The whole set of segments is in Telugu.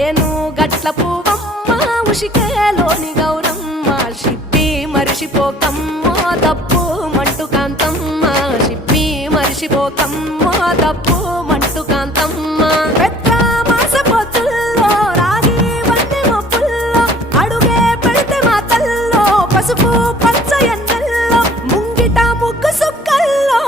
ఏను గట్ల పువ్వమ్మ ఉషికేలోని గౌరమ్మ షిప్పి మరిషిపోకమ్మో తప్పు మంటు కాంతమ్మ షిప్పి మరిషిపోకమ్మో తప్పు మంటు కాంతమ్మ పెద్ద మాస పొత్తుల్లో రాగి వన్నె మొప్పుల్లో అడుగే పెడితే మా తల్లో పసుపు పచ్చ ఎన్నెల్లో ముంగిట ముగ్గు సుక్కల్లో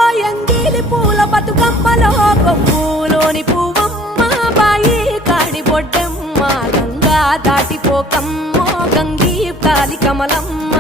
ఎంగిలి పూల బతుకమ్మలో కొమ్ములోని పువ్వమ్మ బాయి కాడి బొడ్డమ్మ గంగా దాటిపోకమ్మో గంగీ కాలి కమలమ్మ